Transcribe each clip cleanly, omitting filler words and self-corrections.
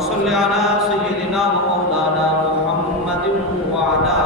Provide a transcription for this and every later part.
صل على سيدنا ومولانا محمد وعلى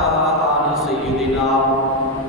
آل سيدنا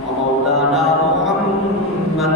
ومولانا محمد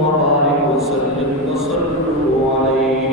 وبارك وسلم وصلوا عليه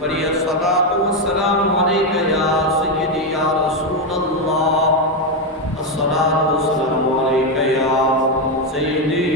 بڑی الصلاة والسلام عليك يا سيدي يا رسول الله الصلاة والسلام عليك يا سيدي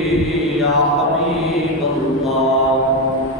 يا حبيب الله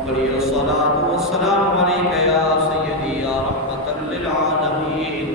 بڑی الصلاة والسلام عليك يا سيدي يا رحمة للعالمين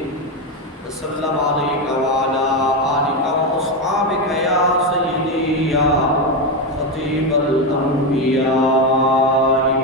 وسلم عليك وعلى آلك وأصحابك يا سيدي يا خطيب الأنبياء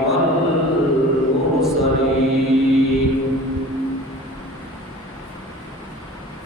والمرسلين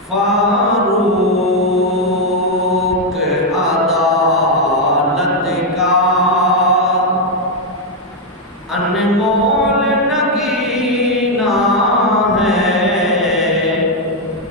فاروق عدالت کا انمول نگینا ہے،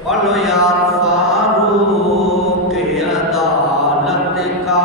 پڑھو یار فاروق عدالت کا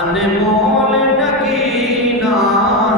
انمول نگینا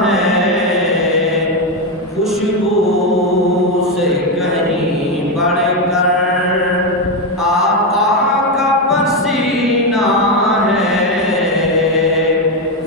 ہے، خوشبو سے کہیں بڑھ کر آقا کا پسینہ ہے،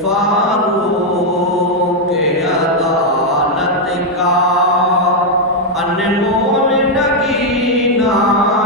فاروق عدالت کا انمول نگینا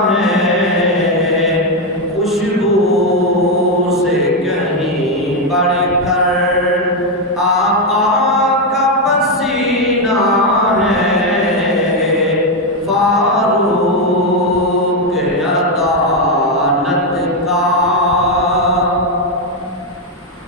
ہے، خوشبو سے کہیں بڑھ کر آقا کا پسینہ ہے، فاروق عدالت کا۔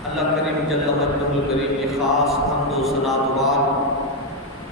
اللہ کریم جل وجلہ الکریم کی خاص حمد و ثنا و بار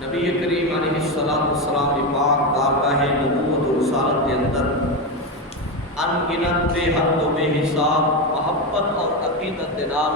نبی کریم علیہ السلام کی پاک بارگاہ نبوت و رسالت کے اندر ان گنت بے حد و بے حساب محبت اور عقیدت کے نال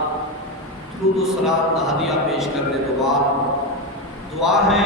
درود و سلام کا ہدیہ پیش کرنے کے بعد دعا ہے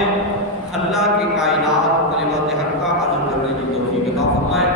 اللہ کی کائنات کلمات حقہ عرض کرنے کی توفیق عطا فرمائے،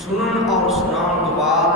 سنن اور سنان کے بعد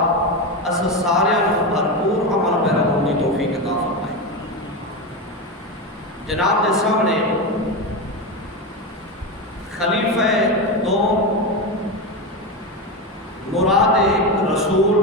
اس سارے بھرپور عمل میں رہنے کی توفیق عطا فرمائے۔ جناب کے سامنے خلیفہ دو مراد رسول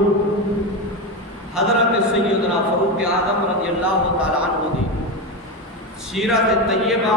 حضرت سیدنا فاروق اعظم رضی اللہ تعالیٰ عنہ دی سیرت طیبہ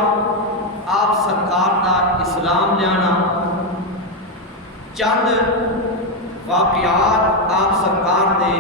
آپ سرکار دا اسلام لیانا، چند واقعات آپ سرکار دے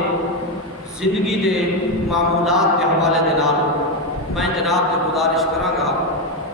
زندگی دے معمولات کے حوالے دے نال میں جناب سے گزارش کراں گا،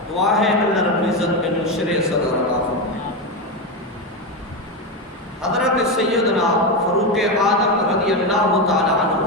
دعا ہے اللہ رب العزت میں شرع صدر عطا فرمائے۔ حضرت سیدنا فاروق اعظم رضی اللہ تعالیٰ عنہ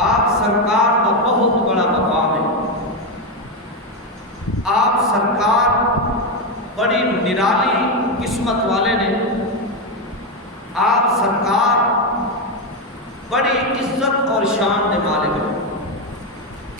آپ سرکار کا بہت بڑا مقام ہے، آپ سرکار بڑی نرالی قسمت والے نے، آپ سرکار بڑی عزت اور شان کے مالک ہیں۔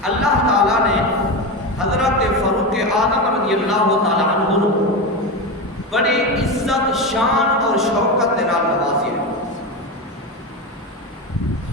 اللہ تعالیٰ نے حضرت فاروق اعظم رضی اللہ تعالیٰ عنہ بڑی عزت شان اور شوکت کے نال نوازی ہے۔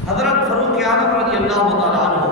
حضرت فاروق اعظم رضی اللہ تعالیٰ عنہ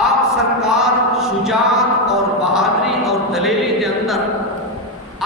آپ سرکار شجاعت اور بہادری اور دلیری کے اندر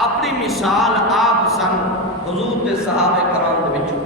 اپنی مثال آپ سن حضور کے صحابہ کرام کے وچوں۔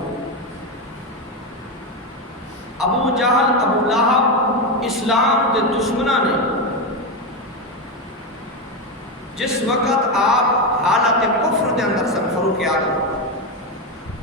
ابو جہل ابو لہب اسلام کے دشمنوں نے جس وقت آپ حالت کفر کے اندر سن فاروق اعظم،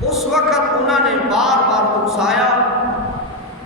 اس وقت انہوں نے بار بار اکسایا،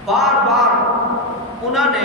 بار بار انہوں نے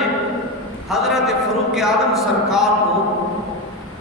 حضرت فاروق اعظم سرکار کو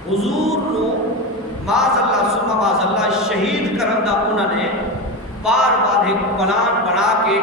حضور نو معاذ اللہ ثم معاذ اللہ شہید کرن دا انہوں نے بار بار ایک پلان بنا کے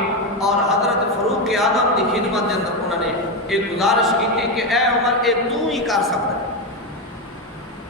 اور حضرت فاروق اعظم کی خدمت کے اندر انہوں نے ایک گزارش کی تھی کہ اے عمر اے تو ہی کر سکتا ہے۔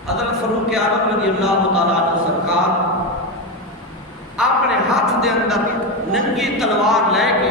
حضرت فاروق اعظم رضی اللہ تعالیٰ عنہ سرکار اپنے ہاتھ دے اندر ننگی تلوار لے کے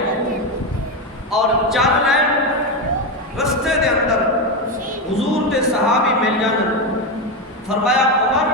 اور چل رہے رستے دے اندر حضور دے صحابی مل جانا، فرمایا عمر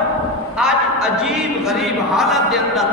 آج عجیب غریب حالت دے اندر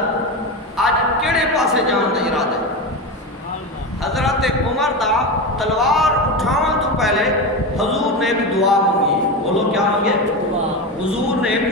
آج کیڑے پاسے جان دا ارادہ ہے۔ حضرت عمر دا تلوار اٹھاون تو پہلے حضور نے ایک دعا مانگی. بولو کیا مانگے؟ حضور نے ایک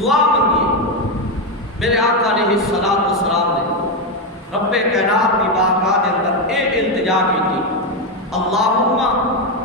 دعا مانگی. میرے آقا علیہ الصلوۃ والسلام نے رب کائنات کی بارگاہ کے اندر ایک التجا کی تھی. اللہم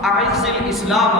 اعز الاسلام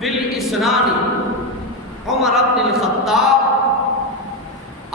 بالاسنان عمر بن الخطاب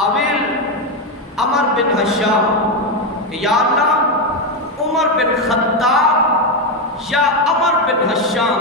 اویل عمر بن حشام، کہ یا اللہ عمر بن خطاب یا عمر بن حشام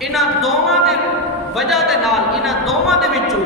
انہاں دوواں دے وجہ دے نال انہاں دوواں دے وچوں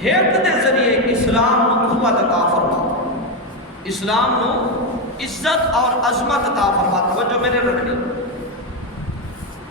ایک دے ذریعے اسلام نو قوت عطا فرما، اسلام نو عزت اور عظمت عطا فرما. توجہ میرے رکھنی.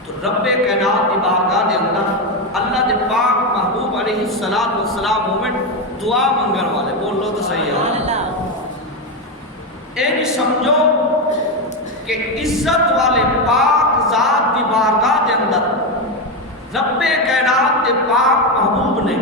تو رب کائنات کی بارگاہ دے اندر اللہ دے پاک محبوب علیہ الصلوۃ والسلام مومنٹ دعا منگن والے. بول لو تو صحیح ہے. اے نہیں سمجھو کہ عزت والے پاک ذات کی بارگاہ دے اندر رب کائنات دے پاک محبوب نے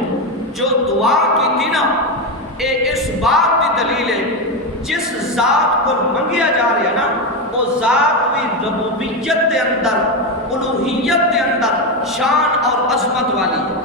جو دعا کی تھی نا، اے اس بات کی دلیل ہے جس ذات کو منگیا جا رہا ہے نا وہ ذات بھی ربوبیت دے اندر، الوہیت دے اندر شان اور عظمت والی ہے.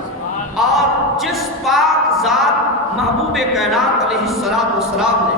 اور جس پاک ذات محبوب کائنات علیہ السلام نے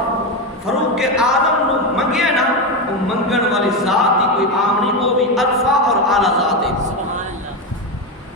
فاروق اعظم نو منگیا نا، وہ منگن والی ذات ہی کوئی عام نہیں، وہ بھی الفا اور اعلیٰ ذات ہے.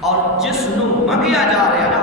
اور جس نو منگیا جا رہا ہے نا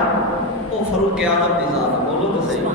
وہ فاروق اعظم دی ذات ہے. بولو تو صحیح.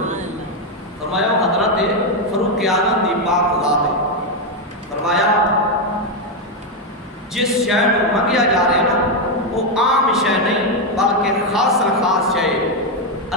فرمایا حضرت فاروق اعظم دی پاک ذات ہے. فرمایا جس شے نو منگیا جا رہا ہے نا وہ عام شے نہیں بلکہ خاص خاص شے.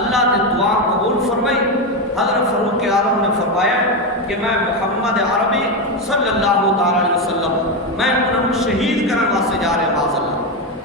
اللہ نے دعا قبول فرمائی. حضرت فاروق اعظم نے فرمایا کہ میں محمد عربی صلی اللہ تعالی علیہ وسلم میں انہوں شہید کرنے واسطے جا رہا ہوں. اللہ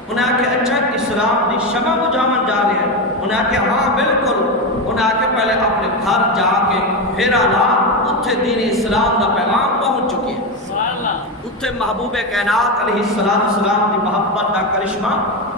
انہیں آکھا اچھا اسلام دی شمع بجھاون جا رہے ہیں؟ انہیں آکھا ہاں بالکل. انہیں آکھا پہلے اپنے گھر جا کے پھر آنا اتھے دین اسلام دا پیغام پہنچ چکے ہیں. اتھے محبوب کائنات علیہ السلام دی محبت دا کرشمہ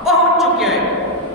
پہنچ چکے ہیں.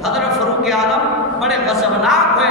حضرت فاروق اعظم بڑے غضبناک ہوئے،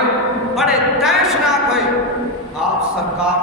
بڑے تیشناک ہوئے. آپ سرکار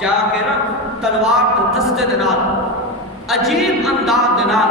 جا کے نا تلوار دے دستے دے نال عجیب انداز دے نال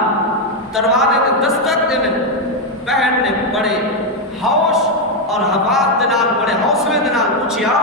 دروازے دے دستک دینے. بہن نے بڑے ہوش اور حواس دے نال بڑے حوصلے دے نال پوچھیا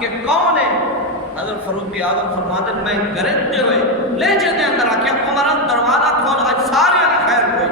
کہ کون ہے؟ حضرت فاروق اعظم فرماتے ہیں میں گرجتے ہوئے لہجے دے اندر آکیا عمر دروازہ کھول آج سارے خیر ہوئے.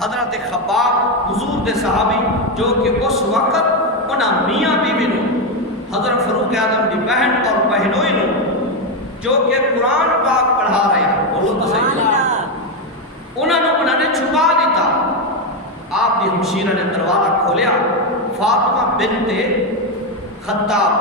حضرت خباب حضور دے صحابی جو کہ اس وقت انہاں میاں بیوی نو حضرت فاروق اعظم دی بہن اور بہنوئی نو جو کہ قرآن پاک پڑھا رہے ہیں. بولو تو صحیح. انہوں نے چھپا دیتا. آپ دی ہمشیرہ نے دروازہ کھولیا. فاطمہ بنت خطاب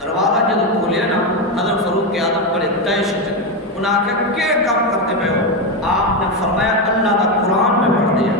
دروازہ جب کھولیا نا حضرت فاروق اعظم بڑے تیش تھے. انہوں نے کہا کیا کام کرتے پہ ہو؟ آپ نے فرمایا اللہ دا قرآن پہ پڑھ دیا.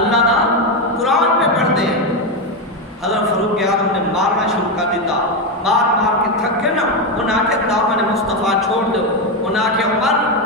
اللہ دا قرآن پہ پڑھ دیا. حضرت فاروق اعظم نے مارنا شروع کر دیتا. مار مار کے تھک گئے نا. انہوں نے کہا دامن مصطفیٰ چھوڑ دو. انہوں نے کہا عمر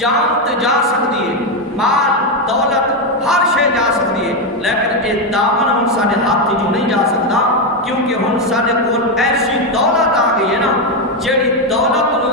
جان تے جا سکتی ہے، مال دولت ہر شے جا سکتی ہے، لیکن یہ دامن ہم سارے ہاتھ جو نہیں جا سکتا کیونکہ ہم سارے کول ایسی دولت آ گئی ہے نا جیڑی دولت نو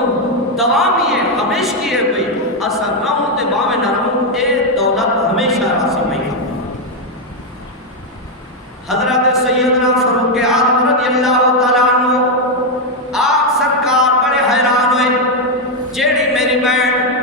دوامی ہے ہمیشہ کی ہے کوئی اثر رہوں تے باوے نہ رہوں اے دولت ہمیشہ راسی میں. حضرت سیدنا فاروق اعظم رضی اللہ تعالیٰ عنہ آپ سرکار بڑے حیران ہوئے. جیڑی میری بہن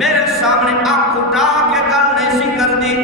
میرے سامنے آنکھ اٹھا کے گل نہیں سی کر دی،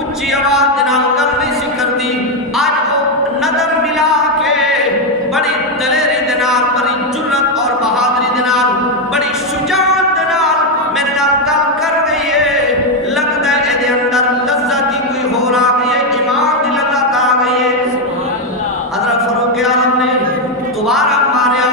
اچھی آواز نال گل نہیں سی کر دی، آج وہ نظر ملا کے بڑی دلیری دے نال، بڑی جرت اور بہادری دے نال، بڑی شجاعت دے نال میرے نال گل کر گئی ہے. لگتا ہے اے دے اندر لذت ہی کوئی ہو رہا گئی ہے، ایمان دی لذت آ گئی ہے. حضرت فاروق اعظم نے دوبارہ ماریا.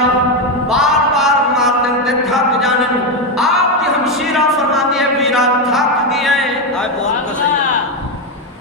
بار بار مارنے تے تھک جانے. آپ کی ہمشیرہ فرماتی ہے ویرا تھک گیا ہے. آئے بہت تو صحیح.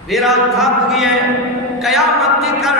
ویرا تھک گیا ہے. قیامت دی کر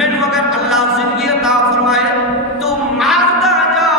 من وقت اللہ زندگی عطا فرمائے تو مارتا جا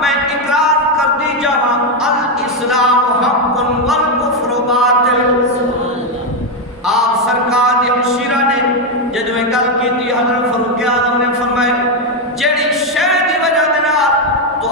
میں اقرار کر دی جا الاسلام حق والکفر باطل. آپ سرکار دی ہمشیرہ نے جدویں گل کی تھی حضرت فاروق اعظم نے فرمائے جیڑی شے دی وجہ دے نال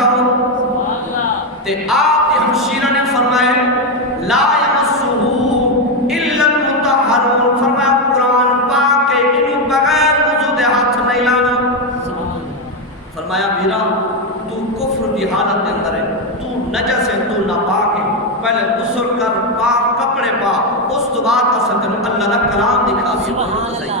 بعد اصل تینوں اللہ کا کلام دکھا دیا۔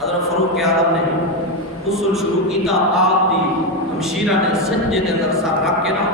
حضرت فاروق اعظم نے غسل شروع کیتا، آپ دی ہمشیرہ نے سجدے دے اندر سر رکھ کے نا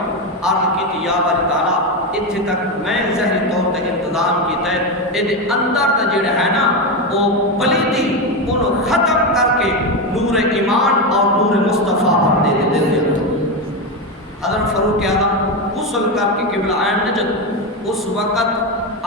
عرض کیتی یا باری تعالیٰ اتھے تک میں ظاہری طور تے انتظام کیتا ہے، اے اندر دا جڑا ہے نا وہ پلیتی انہوں ختم کر کے نور ایمان اور نور مصطفیٰ اپنے دے دے۔ حضرت فاروق اعظم غسل کر کے قبلہ عین نجد، اس وقت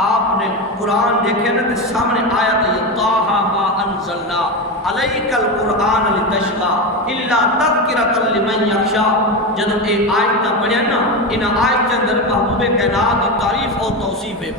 آپ نے قرآن دیکھے نا کہ سامنے آیت ہے طٰہَ مَا أَنزَلْنَا عَلَيْكَ الْقُرْآنَ لِتَشْقَىٰ إِلَّا تَذْكِرَةً لِمَن يَخْشَىٰ۔ جب اے آیت پڑھیں نا ان آیت کے اندر محبوب کائنات کی تعریف اور توصیف ہے۔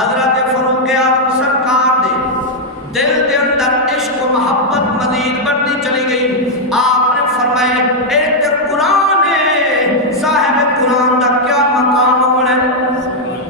حضرت فاروق اعظم سرکار دے دل دے اندر عشق و محبت مزید بڑھتی چلی گئی۔ آپ نے فرمائے ایک قرآن ہے، صاحب قرآن دا کیا مقام ہونا ہے۔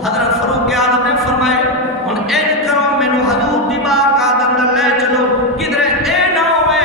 حضرت فاروق اعظم نے فرمائے ہن این کرو مینو حضور دی بارگاہ دے اندر لے چلو، کدھر اے نہ ہوئے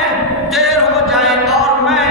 دیر ہو جائے اور میں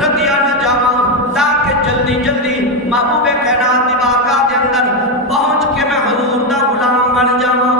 ردیا نہ جاواں، تاکہ جلدی جلدی محبوب کائنات دی بارگاہ دے اندر پہنچ کے میں حضور دا غلام بن جاواں۔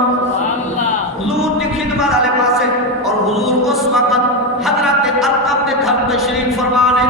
حضور دی خدمت والے پاسے، اور حضور اس وقت حضرت ارقم دے گھر تشریف فرما نے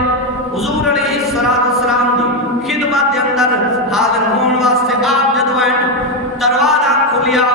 حضور علیہ السلام دی خدمت دے اندر حاضر ہون واسطے آپ جدو آئے دروازہ کھلیا،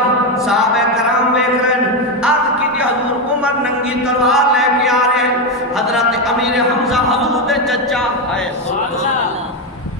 صحابہ کرام دیکھ رہے ہیں، عرض کی دی حضور عمر ننگی تلوار لے کے آ رہے ہیں۔ حضرت امیر حمزہ حضور دے چچا آئے،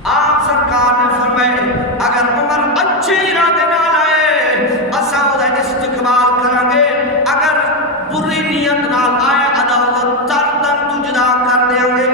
آپ سرکار نے فرمائے اگر عمر اچھے ارادے نال آئے اساں دا استقبال کریں گے، اگر بری نیت نال آئے عداوت تردن تو جدا کر دیں گے۔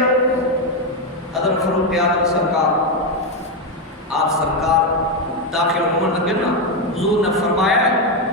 حضرت فاروق اعظم سرکار آپ سرکار داخل ہونے لگے نا، حضور نے فرمایا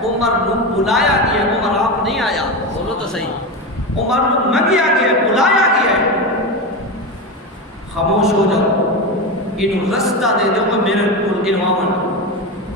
عمر نو بلایا گیا، عمر آپ نہیں آیا، بولو تو صحیح، عمر نو منگیا گیا، بلایا گیا، خاموش ہو جاؤ، انہوں رستہ دے دو کہ میرے کل انوامن۔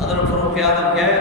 حضرت فاروق اعظم گئے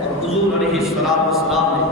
اور حضور علیہ السلام نے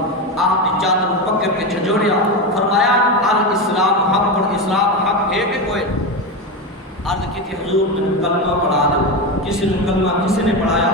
آپ کی چادر پکڑ کے چھجوڑیا، فرمایا الاسلام حق، اور اسلام حق ہے کہ کوئی؟ عرض کی تھی حضور نے کلمہ پڑھا دو، کسی نے کلمہ کسی نے پڑھایا،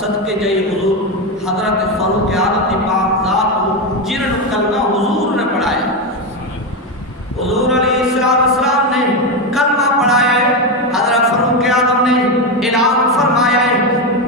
صدقے جائے حضور حضرت فاروق اعظم کی پاک ذات کو جنہوں نے کلمہ حضور نے پڑھایا، حضور علیہ السلام نے کلمہ پڑھایا ہے۔ حضرت فاروق اعظم نے اعلان فرمایا ہے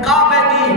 کعبے دی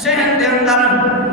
صحن دے اندر،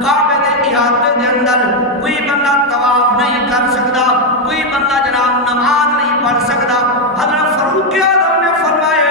کعبے دے احاطے دے اندر کوئی بندہ طواف نہیں کر سکتا، کوئی بندہ جناب نماز نہیں پڑھ سکتا۔ حضرت فاروق اعظم نے فرمایا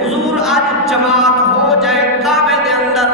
حضور آج جماعت ہو جائے کعبے دے اندر،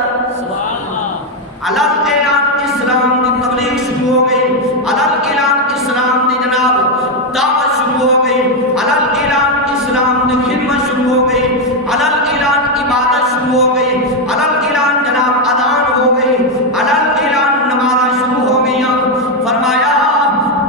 علل اعلان اسلام دی تبلیغ شروع ہو گئی، علل اعلان اسلام دی جناب دعوت شروع ہو گئی، علل اعلان اسلام دی خدمت شروع ہو گئی، علل اعلان عبادت شروع ہو گئی، علل اعلان جناب اذان ہو گئی، علل اعلان نمازاں شروع ہو گئیاں۔ فرمایا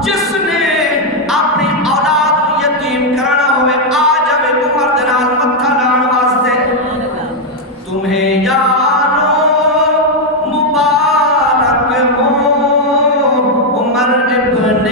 جس نے اپنی اولاد یتیم کرنا ہوئے آ جائے عمر دے نال متھا لان واسطے، تمہیں یارو مبارک ہو عمر ابن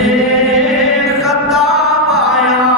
خطاب آیا۔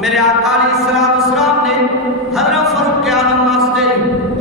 میرے آقا علیہ السلام نے حضرت فاروق اعظم واسطے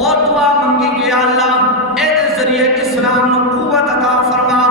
اور دعا منگی کہ اللہ اے دے ذریعے اسلام نو قوت عطا فرما۔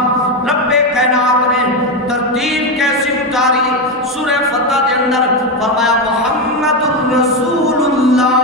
رب کائنات نے ترتیب کیسی اتاری سورہ فتح دے اندر، فرمایا محمد الرسول اللہ،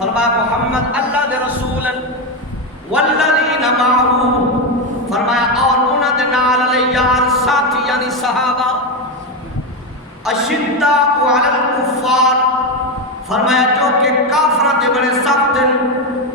فرمایا محمد اللہ دے رسول، والذین معہ، فرمایا اور انہاں دے نال یار ساتھی یعنی صحابہ، اشداء علی الکفار، فرمایا جو کہ کافروں کے بڑے سخت ہیں،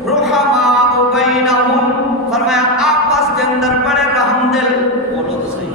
رحماء بینہم، فرمایا آپس کے اندر بڑے رحم دل، بولو تو صحیح،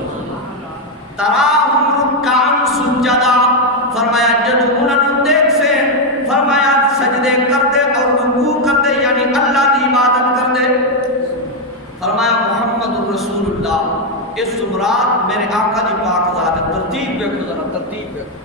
تراہم رکعاً سجدا، فرمایا جدو انہوں دیکھ سے فرمایا سجدے کرتے اور رکوع کرتے یعنی اللہ دی عبادت کرتے۔ فرمایا محمد الرسول اللہ، اس مراد میرے آقا دی پاک ذات، ترتیب دیکھو ذرا، ترتیب دیکھو۔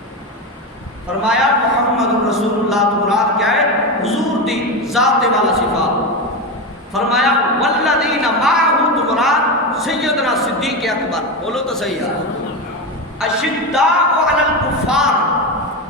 فرمایا محمد الرسول اللہ تو مراد کیا ہے؟ حضور دی ذات والا صفات۔ فرمایا والذین معہ تو مراد سیدنا صدیق اکبر، بولو تو صحیح ہے، اشداء علی الکفار،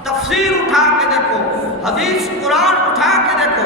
تفسیر اٹھا کے دیکھو، حدیث قرآن اٹھا کے دیکھو،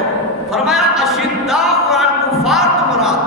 فرمایا اشداء علی الکفار تو مراد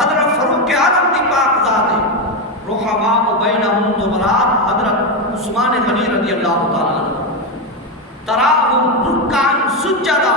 حضرت فاروق اعظم کی پاک ذات ہے، رحماء بینہم تو مراد حضرت عثمان غنی رضی اللہ تعالیٰ عنہ، تراہم رکعا سجدا،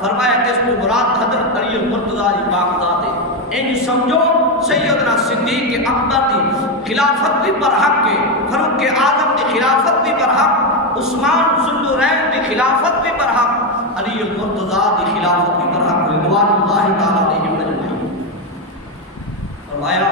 فرمایا کہ اس کو مراد حضرت علی المرتضیٰ کی پاک ذات ہے۔ ان سمجھو سیدنا صدیق اکبر کی خلافت بھی برحق ہے، فاروق اعظم کی خلافت بھی برحق، عثمان ذوالنورین کی خلافت بھی برحق، علی المرتضیٰ کی خلافت بھی برحق، رضوان اللہ تعالیٰ علیہم اجمعین۔ فرمایا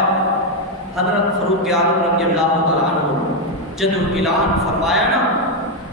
حضرت فاروق اعظم رضی اللہ تعالیٰ عنہ جد اعلان فرمایا نا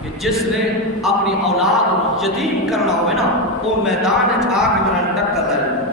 کہ جس نے اپنی اولاد یتیم کرنا ہوئے نا وہ میدان آ کے میرا ٹکر لے،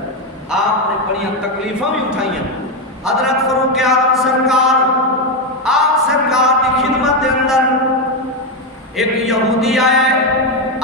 آپ نے بڑی تکلیفیں بھی اٹھائی ہیں۔ حضرت فاروق اعظم سرکار آپ سرکار کی خدمت کے اندر ایک یہودی آئے،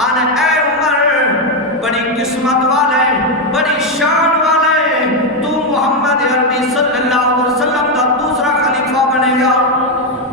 آنے اے عمر بڑی قسمت والے بڑی شان والے، تو محمد عربی صلی اللہ علیہ وسلم کا دوسرا خلیفہ بنے گا۔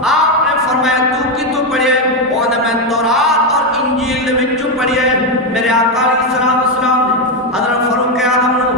آپ نے فرمایا تو کی تو پڑھے، اور میں تورات اور انجیل دے وچوں پڑھے، میرے آقا علیہ السلام نے حضرت فاروق اعظم نے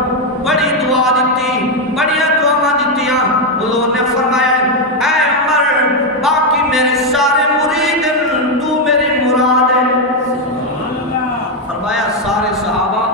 بڑی دعا دیتی، بڑی دعا دیتیاں، حضور نے فرمایا اے عمر باقی میرے سارے مرید تو میری مراد ہے۔ فرمایا سارے صحابہ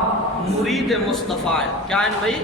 مرید مصطفیٰ ہیں، کیا ہیں بھائی؟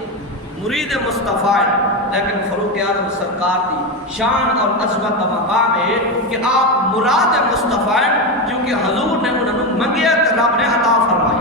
مرید مصطفیٰ ہیں، لیکن فاروق اعظم سرکار کی شان اور عظمت کا مقام ہے کہ آپ مراد مصطفیٰ ہیں، کیونکہ حضور نے انہوں منگیا کہ رب نے عطا فرمائی۔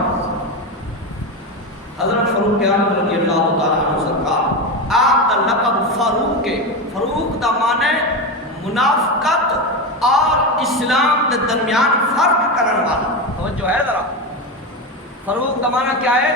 حضرت فاروق اعظم رضی اللہ تعالیٰ عنہ سرکار آپ کا لقب فاروق ہے، فاروق کا معنی منافقت اور اسلام کے درمیان فرق کرنے والا، توجہ ہے ذرا، فاروق کا معنی کیا ہے؟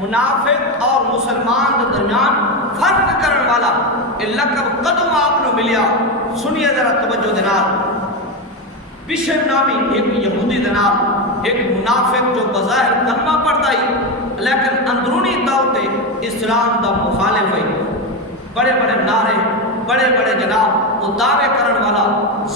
منافق اور مسلمان کے درمیان فرق کرنے والا۔ یہ لقب قدم آپ نے ملیا، سنیے ذرا توجہ دنال، بشر نامی ایک یہودی دنال، ایک منافق جو بظاہر کلمہ پڑھتا ہی لیکن اندرونی طور پہ اسلام دا مخالف ہے، بڑے بڑے نعرے، بڑے بڑے جناب وہ دعوے کرنے والا،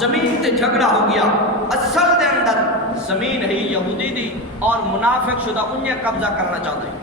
زمین تے جھگڑا ہو گیا، اصل دے اندر زمین ہے یہودی دی اور منافق شدہ انہیں قبضہ کرنا چاہتا ہے۔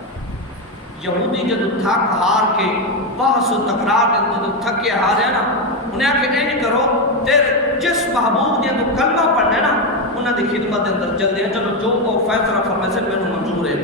یہودی جدو تھک ہار کے بحث و تکرار جدو تھکے ہارے نا، انہیں آکے این کرو تیرے جس محبوب دیا تو کلمہ پڑھنے نا انہیں دی خدمت اندر چل دیا، چلو جو کو فیصلہ فرمائے سے میں نے منظور ہے۔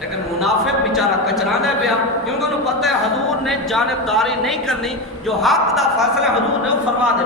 لیکن منافق بیچارہ کچرانے پہ کیونکہ انہوں پتہ ہے حضور نے جانبداری نہیں کرنی، جو حق دا فیصلہ حضور نے وہ فرما دے۔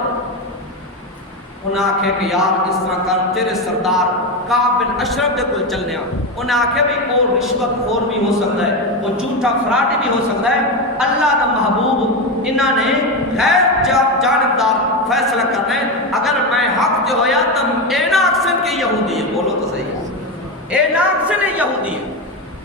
انہیں آکھے کہ یار اس طرح کر تیرے سردار کعب بن اشرف دے کل چلنے آن، انہیں آکھے بھی وہ رشوت خور بھی ہو سکتا ہے، وہ جھوٹا فراڈی بھی ہو سکتا ہے، اللہ کا محبوب انہوں نے غیر جانبدار فیصلہ کرنا ہے، اگر میں حق جو ہویا تو اینا اکسن کے یہودی ہے، بولو تو صحیح ہے، اینا اکسن یہودی ہے۔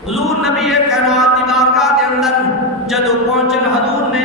حضور نبی کائنات دی بارگاہ کے اندر جدو پہنچن حضور نے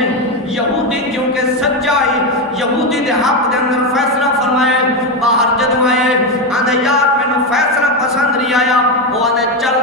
یہودی کیونکہ سچائی یہودی دے حق دے اندر فیصلہ فرمائے، باہر جدو آئے آندھے یار میں نے فیصلہ پسند نہیں آیا، وہ آندھے چل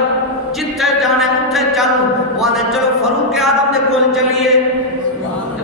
جتے جانے اتھے چل، وہ آندھے چلو فاروق اعظم دے کول چلیے۔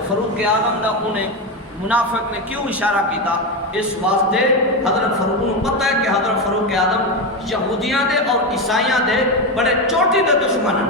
فاروق اعظم دا انہیں منافق نے کیوں اشارہ کیتا؟ اس واسطے حضرت فاروق نے پتہ ہے کہ حضرت فاروق اعظم یہودیاں دے اور عیسائیاں دے بڑے چوٹی دے دشمن ہیں،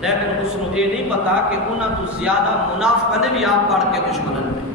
لیکن اس نے یہ نہیں پتا کہ انہاں تو زیادہ منافق نے بھی آپ پڑھ کے دشمن ہیں۔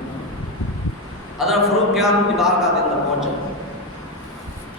حضرت فاروق اعظم کی بارگاہ کے اندر پہنچا،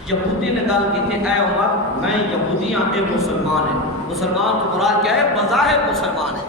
یہودی نے گل کی تھی اے عمر میں یہودیاں ایک مسلمان ہیں، مسلمان تو مراد کیا ہے؟ بظاہر مسلمان ہے،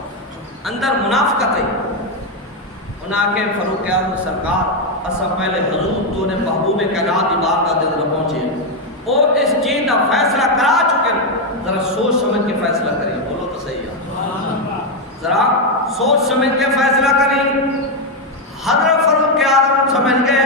اندر منافقت ہے۔ انہاں آکے فاروق اعظم سرکار اسا پہلے حضور تو نے محبوب کائنات کی بارگاہ کے اندر پہنچے اور اس چیز کا فیصلہ کرا چکے، ذرا سوچ سمجھ کے فیصلہ کریے، بولو تو صحیح ہے، ذرا سوچ سمجھ کے فیصلہ کریے۔ حضرت فاروق اعظم سمجھ گئے،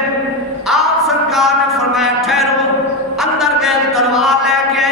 آپ سرکار نے فرمایا ٹھہرو، اندر گئے تلوار لے کے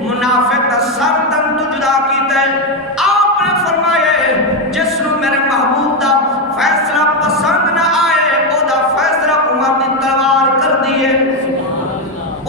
منافق کا سر تن تو جدا کیتا ہے۔ آپ نے فرمایا جس نے میرے محبوب دا فیصلہ پسند نہ آئے وہ دا فیصلہ عمر دی تلوار کر دیے۔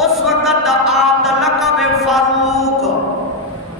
اس وقت دا آپ دا لقب فاروق،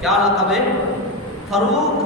کیا لقب ہے؟ فاروق،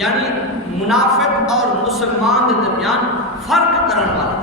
یعنی منافق اور مسلمان کے درمیان فرق کرنے والا۔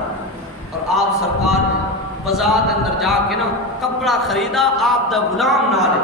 اور آپ سرکار نے بازار اندر جا کے نا کپڑا خریدا، آپ دا غلام نہ لے،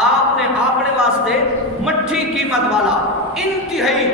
آپ نے اپنے واسطے مٹھی قیمت والا، انتہائی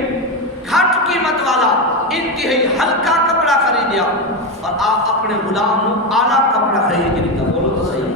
گھٹ قیمت والا، انتہائی ہلکا کپڑا خریدیا اور آپ اپنے غلام نو اعلیٰ کپڑا خرید کے دیتا. بولو تو صحیح.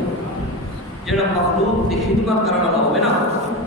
جڑا مخلوق کی خدمت کرنے والا ہوئے نا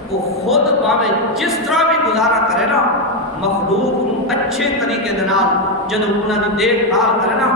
وہ خود باوے جس طرح بھی گزارا کرے نا مخلوق اچھے طریقے دے نال جدوں انہاں دی دیکھ بھال کرے نا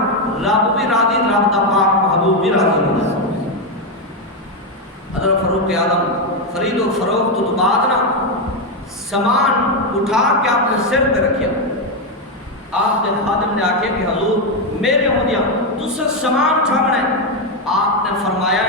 رب بھی راضی، رب دا پاک محبوب بھی راضی ہوندا ہے. حضرت فاروق اعظم خرید و فروخت تو بعد نا سامان اٹھا کے آپ نے سر پہ رکھیا. آپ نے خادم نے آکے کہ حضور میرے ہو دیا دوسرا سامان اٹھانا ہے. آپ نے فرمایا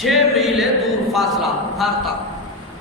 6 میل دور فاصلہ ہر تک،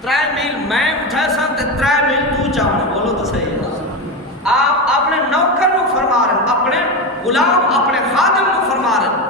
3 میل میں اٹھا سکتے 3 میل تو چاہنے. بولو تو صحیح ہے. آپ اپنے نوکر کو فرما رہے ہیں، اپنے غلام اپنے خادم کو فرما رہے ہیں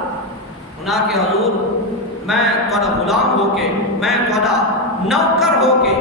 انہاں کہ حضور میں تھوڑا غلام ہو کے، میں تھوڑا نوکر ہو کے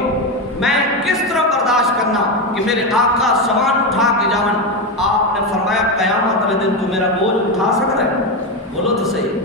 میں کس طرح برداشت کرنا کہ میرے آقا سامان اٹھا کے جاون. آپ نے فرمایا قیامت والے دن تو میرا بوجھ اٹھا سکتا ہے. بولو تو صحیح.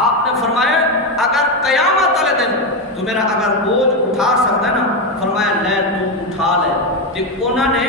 آپ نے فرمایا اگر قیامت والے دن تو میرا اگر بوجھ اٹھا سکتا ہے نا فرمایا لے تو اٹھا لے. تو انہوں نے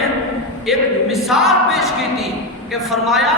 ایک مثال پیش کی تھی کہ فرمایا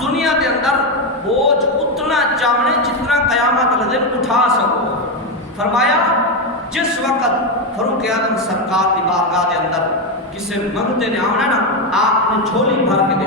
دنیا کے اندر بوجھ اتنا چاہنے جتنا قیامت والے دن اٹھا سکو. فرمایا جس وقت فاروق اعظم سرکار کی بارگاہ کے اندر کسی منگتے نے آنا نا آپ نے جھولی بھر کے دے.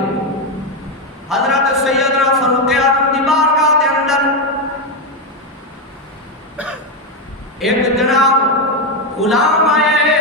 حضرت سیدنا فاروق اعظم کی بارگاہ کے اندر ایک جناب غلام آئے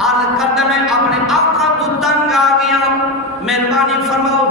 عرض کرتے میں اپنے آقا تو تنگ آ گیا مہربانی فرماؤ.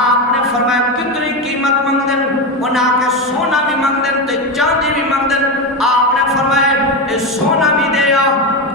آپ نے فرمایا کتنی قیمت منگ دیں؟ انہاں کے سونا بھی منگ دیں تے چاندی بھی منگ دیں. آپ نے فرمایا اے سونا بھی دیا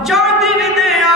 چاندی بھی دیا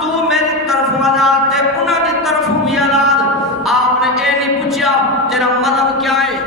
تو میری طرف آزاد تے انہاں دی طرف بھی آزاد. آپ نے اے نہیں پوچھا تیرا مذہب کیا ہے؟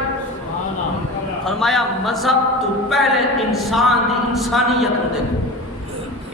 فرمایا مذہب تو پہلے انسان دی انسانیت کو دیکھو،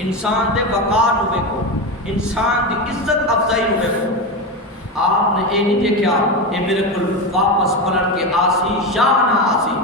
انسان دے وقار کو دیکھو، انسان دی عزت افزائی کو دیکھو. آپ نے یہ نہیں دیکھا یہ میرے کو واپس پلٹ کے آسی یا نہ آسی.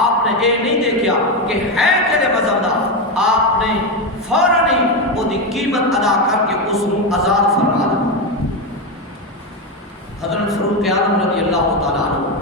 آپ نے یہ نہیں دیکھا کہ ہے کہنے مذہب دا. آپ نے فوراً ہی وہ دی قیمت ادا کر کے اس کو آزاد فرما دیا. حضرت فاروق اعظم رضی اللہ تعالیٰ عنہ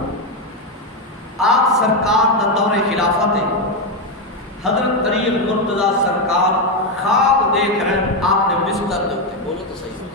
آپ سرکار دا دور خلافت ہے. حضرت طریق مرتضیٰ سرکار خواب دیکھ رہے ہیں آپ نے بستر دیتے. بولو تو صحیح.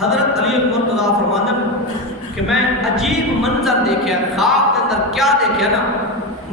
حضرت طریق مرتضیٰ فرماندن کہ میں عجیب منظر دیکھا خواب کے اندر. کیا دیکھا نا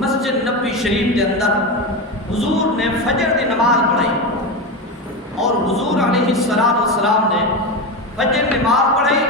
مسجد نبی شریف کے اندر حضور نے فجر دی نماز پڑھائی اور حضور علیہ السلام نے فجر نماز پڑھائی.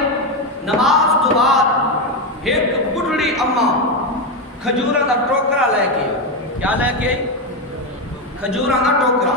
نماز تو بعد ایک بڑھڑی اماں کھجورہ دا ٹوکرا لے کے کیا لے کے کھجورہ دا ٹوکرا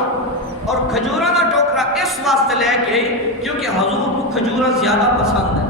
اور کھجورہ دا ٹوکرا اس واسطے لے کے کیونکہ حضور کو کھجورہ زیادہ پسند ہے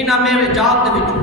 انہاں میں جات دے وچوں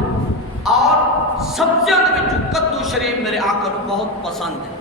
اور سبزیاں دے وچوں کدو شریف میرے آقا کو بہت پسند ہے.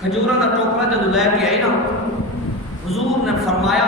کھجورہ دا ٹوکرا جب لے کے آئی نا حضور نے فرمایا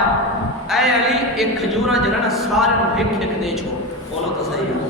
اے علی ایک کھجورہ جنہاں نا سارے ایک ایک دے چھوڑ. بولو تو صحیح ہے.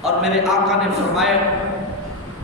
اور میرے آقا نے فرمایا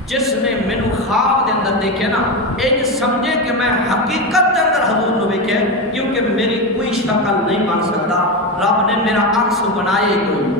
جس نے مینوں خواب دے اندر دیکھے نا ایک سمجھے کہ میں حقیقت دے اندر حضور نو ویکھے کیونکہ میری کوئی شکل نہیں بن سکتا رب نے میرا عکس بنائے کوئی.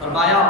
فرمایا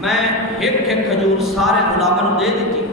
میں ایک ایک کھجور سارے غلاموں دے دیتی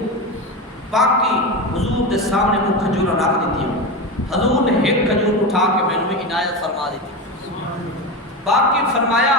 باقی حضور دے سامنے کو کھجور رکھ دیتی. حضور نے ایک کھجور اٹھا کے مینوں عنایت فرما دیتی. باقی فرمایا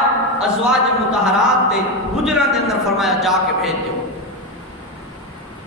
ازواج مطہرات دے حجرہ دے اندر فرمایا جا کے بھیج دو.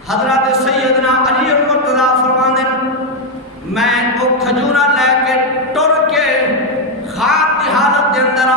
حضرت سیدنا علی مرتضیٰ فرماندن میں وہ کھجورہ لے کے ٹر کے خواب کی حالت دے اندر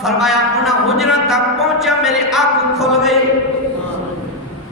فرمایا انہاں حجرہ تک پہنچا میری آنکھ کھل گئی.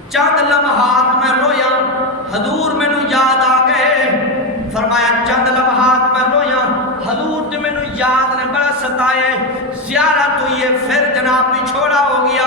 چند لمحات میں رویا حضور مینوں یاد آ گئے. فرمایا چند لمحات میں رویا حضور نے مینوں یاد نے بڑا ستایا زیارت ہوئی ہے پھر جناب پچھوڑا ہو گیا.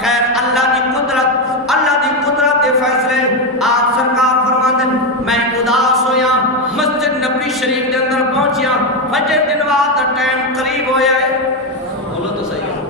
خیر اللہ دی قدرت دے فیصلے. آپ سرکار فرماندن میں اداس ہویا مسجد نبی شریف کے اندر پہنچیا فجر دی نماز دا ٹائم قریب ہویا ہے. بولو تو صحیح.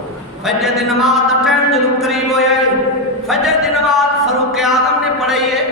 فجر دی نماز دا ٹائم جدوں قریب ہویا ہے فجر دی نماز فاروق رہی ہے،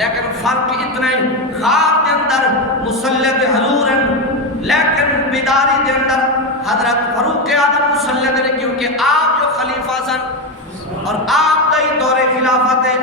لیکن فرق اتنا ہی خواب دے اندر مسلط حضور ہیں، لیکن بیداری دے اندر حضرت فاروق اعظم مسلط نے، کیونکہ آپ جو خلیفہ سن اور آپ کا ہی دور خلافت ہے،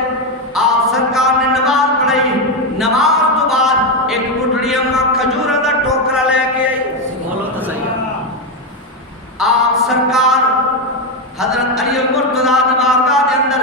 آپ سرکار نے نماز پڑھائی، نماز تو بعد ایک بڈڑی اماں کھجورہ دا ٹوکرا لے کے آئی، بولو تو صحیح، آپ سرکار حضرت علی المرتضیٰ دی بارگاہ دے اندر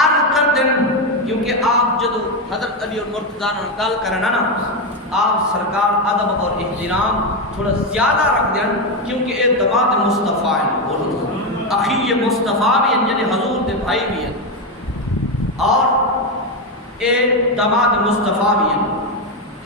عرض کر دیں، کیونکہ آپ جدو حضرت علی المرتضیٰ نے گل کرنا نا، آپ سرکار ادب اور احترام تھوڑا زیادہ رکھ دیں، کیونکہ یہ دماد مصطفیٰ ہیں، بولو تو اخی مصطفیٰ بھی ہیں، یعنی حضور دے بھائی بھی ہیں، اور یہ دماد مصطفیٰ بھی ہیں۔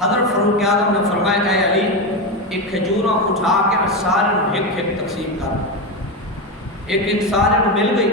حضرت فاروق اعظم نے فرمایا اے علی ایک کھجوراں اٹھا کے سارے ایک ایک تقسیم کر، ایک ایک سارے مل گئی۔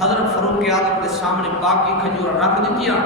حضرت فاروق اعظم کے سامنے باقی کھجور رکھ دیتیاں،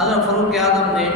حضرت فاروق اعظم نے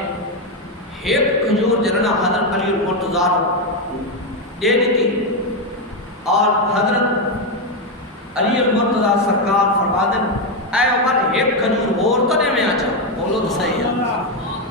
ایک کھجور جننا حضرت علی المرتضیٰ دے دیتی، اور حضرت علی المرتضیٰ سرکار فرما دیں اے عمر ایک کھجور اور تو دے میں آ جا، بولو تو صحیح ہے،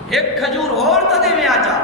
ایک کھجور اور تو دے میں آ جا۔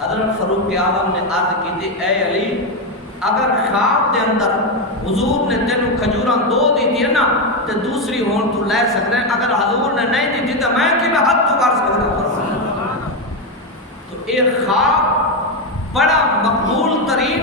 حضرت فاروق اعظم نے عرض کی تھی اے علی اگر خواب دے اندر حضور نے تینوں کھجوراں دو دیتی ہے نا تو دوسری ہون تو لے سکتے ہیں، اگر حضور نے نہیں دیتی تو میں کہ میں حد تو کر سکتا ہوں۔ تو ایک خواب بڑا مقبول ترین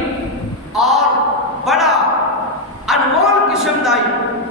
اور بڑا انمول قسم دائی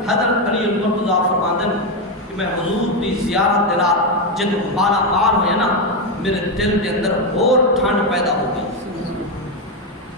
حضرت علی المرتضیٰ فرماندن کہ میں حضور دی زیارت دلال جد مالا مال ہویا نا میرے دل کے اندر اور ٹھنڈ پیدا ہو گئی۔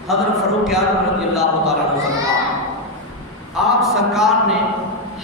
حضرت فاروق اعظم رضی اللہ تعالیٰ عنہ آپ سرکار نے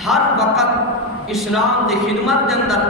ہر وقت اسلام دی خدمت دے اندر،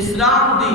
اسلام دی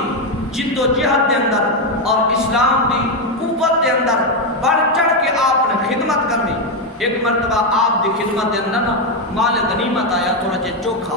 جد و جہد دے اندر اور اسلام دی قوت دے اندر بڑھ چڑھ کے آپ نے خدمت کرنی۔ ایک مرتبہ آپ دی خدمت دے اندر نا مال غنیمت آیا تھوڑا جے چوکھا،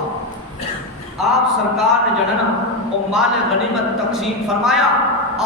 آپ سرکار نے جڑا نا وہ مال غنیمت تقسیم فرمایا،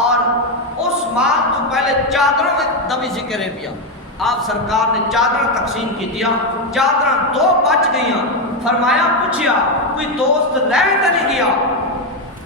اور اس مال تو پہلے چادروں میں دبی ذکر ہے پیا، آپ سرکار نے چادر تقسیم کی دیا، چادر دو بچ گئیاں، فرمایا پوچھیا کوئی دوست رہ تو نہیں گیا،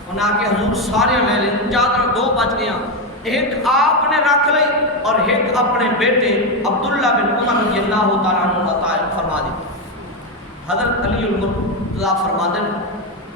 انہاں کے حضور سارے لے لیں، چادر دو بچ گئیاں، ایک آپ نے رکھ لئی اور ایک اپنے بیٹے عبداللہ بن عمر رضی اللہ تعالیٰ عنہ عطا فرما دی۔ حضرت علی المرتضیٰ فرما دیں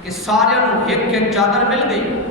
کہ سارے ایک ایک چادر مل گئی،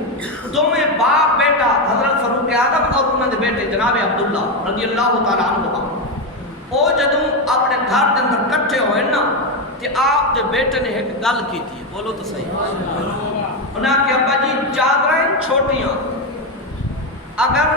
دونوں باپ بیٹا حضرت فاروق اعظم اور انہوں نے بیٹے جناب عبداللہ رضی اللہ تعالیٰ عنہ وہ جدوں اپنے گھر کے اندر کٹھے ہوئے نا کہ آپ کے بیٹے نے ایک گل کی تھی، بولو تو صحیح، انہاں کہ ابا جی چادریں چھوٹیاں، اگر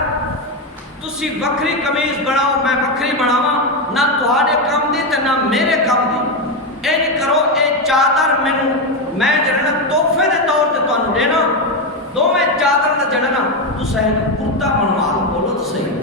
تسی وکری قمیض بناؤ میں وکری بناواں، نہ تہاڈے کم دی تے نہ میرے کم دی، این کرو اے چادر میں جڑا تحفے دے طور تے تانوں دینا، دوویں چادر دا جڑا تساں ایک کرتا بنوا لو، بولو تو صحیح۔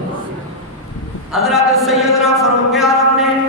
حضرت سیدنا فاروق اعظم نے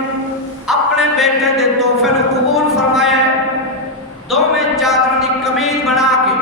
اپنے بیٹے دے تحفے کو قبول فرمایا، دوویں چادر دی قمیض بنا کے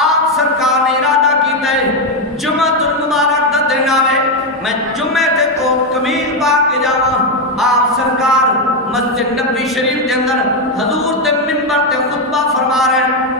آپ سرکار نے ارادہ کیتا ہے جمعۃ المبارک دا دن آوے میں جمعے تے کو قمیض پا کے جاواں، آپ سرکار مسجد نبوی شریف کے اندر حضور دے منبر تے خطبہ فرما رہے ہیں،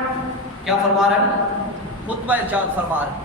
کیا فرما رہے ہیں؟ خطبہ ارشاد فرما رہے ہیں۔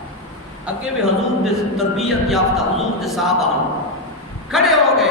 اگے بھی حضور دے تربیت یافتہ حضور دے صحابہ کھڑے ہو گئے،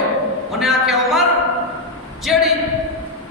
انہیں آکھیا عمر جیڑی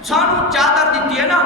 سانو چادر دیتی ہے نا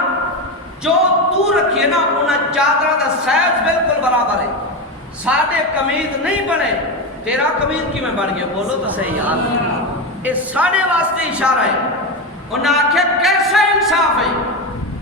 جو تو رکھی ہے نا انہیں چادر دا سائز بالکل برابر ہے، ساڑھے قمیض نہیں بنے، تیرا قمیض کی میں بڑھ گیا، بولو تو صحیح یاد، اس ساڑھے واسطے اشارہ ہے۔ انہیں آکھیا کیسا انصاف ہے؟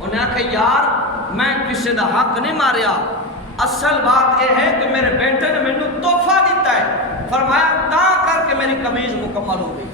انہیں آکھیا یار میں کسی دا حق نہیں ماریا، اصل بات یہ ہے کہ میرے بیٹے نے مجھے تحفہ دیتا ہے، فرمایا تا کر کے میری قمیض مکمل ہو گئی۔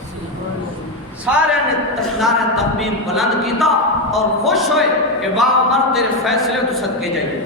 سارے نے نعرہ تکبیر بلند کیتا اور خوش ہوئے کہ واہ عمر تیرے فیصلے تو صدقے جائیے،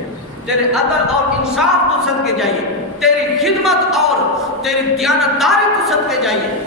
تیرے عدل اور انصاف تو صدقے جائیے، تیری خدمت اور تیری دیانتداری تو صدقے جائیے۔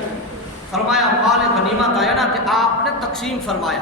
فرمایا مال غنیمت آیا نا کہ آپ نے تقسیم فرمایا،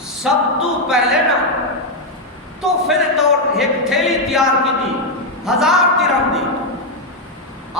سب تو پہلے نا تحفے کے طور ایک تھیلی تیار کی تھی، 1000 درہم دی،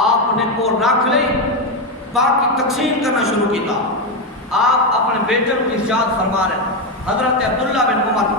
آپ نے کو رکھ لئی، باقی تقسیم کرنا شروع کیتا۔ آپ اپنے بیٹے کو ارشاد فرما رہے ہیں، حضرت عبداللہ بن عمر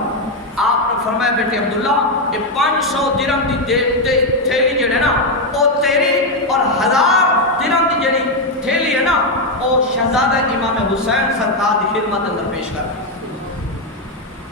آپ نے فرمایا بیٹے عبداللہ یہ 500 درہم دی تھیلی جڑے نا او تیری اور 1000 درہم دی جڑی تھیلی ہے نا او شہزادہ امام حسین سرکار دی خدمت اندر پیش کر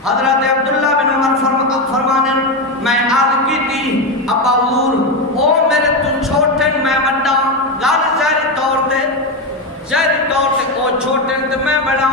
حضرت عبداللہ بن عمر فرمانے میں عرض کی تھی ابا حضور او میرے تو چھوٹے میں بڑا گل ظاہری طور تے او چھوٹے تے میں بڑا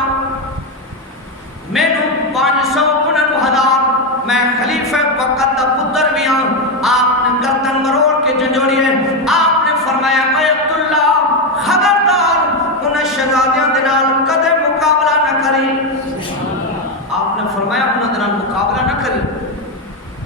مینوں 500 انہوں 1000 میں خلیفہ وقت دا پتر بھی ہوں آپ نے گردن مروڑ کے جنجوڑی ہے آپ نے فرمایا اے عبداللہ خبردار انہیں شہزادیاں دے نال کدے مقابلہ نہ کری آپ نے فرمایا انہیں دے نال مقابلہ نہ کری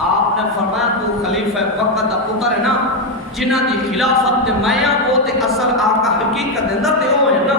آپ نے فرمایا تو خلیفہ وقت دا پتر ہے نا جنہ دی خلافت تے میاں وہ تے اصل آقا حقیقت اندر تے ہو ہے نا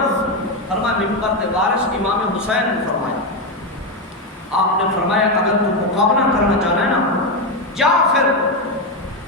فرمایا ممبر تے وارث امام حسین نے فرمایا آپ نے فرمایا اگر تم مقابلہ کرنا چاہنا ہے نا یا پھر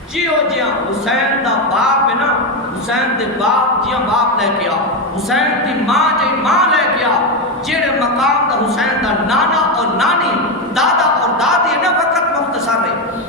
جیو جیاں حسین دا باپ ہے نا حسین دے باپ جیاں باپ لے کے آ حسین دی ماں جی ماں لے کے آ جیڑے مقام دا حسین دا نانا اور نانی دادا اور دادی ہے نا وقت مختصر ہے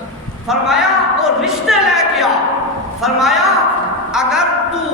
فرمایا اور رشتے لے کے آ فرمایا اگر تو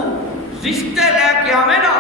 رشتے لے کے آویں نا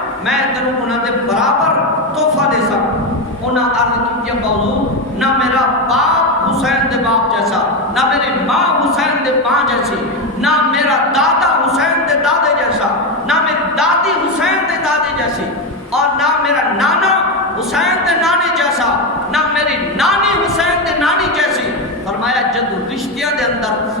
میں تینوں انہاں دے برابر تحفہ دے سکوں انہاں عرض کی کہ بولو نہ میرا باپ حسین دے باپ جیسا نہ میری ماں حسین دے ماں جیسی نہ میرا دادا حسین دے دادے جیسا نہ میری دادی حسین دے دادی جیسی اور نہ میرا نانا حسین دے نانی جیسا نہ میری نانی حسین دے نانی جیسی فرمایا جدو رشتیاں دے اندر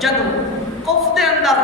جدو کف دے اندر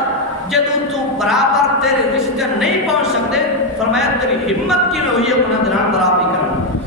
جدو تو برابر تیرے رشتے نہیں پہنچ سکتے فرمایا تیری ہمت کی میں ہوئی ہے انہاں دران برابری کرنا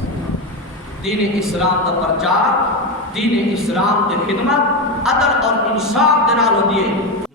دین اسلام دا پرچار دین اسلام دی خدمت عدل اور انصاف دے نال ہوندی ہے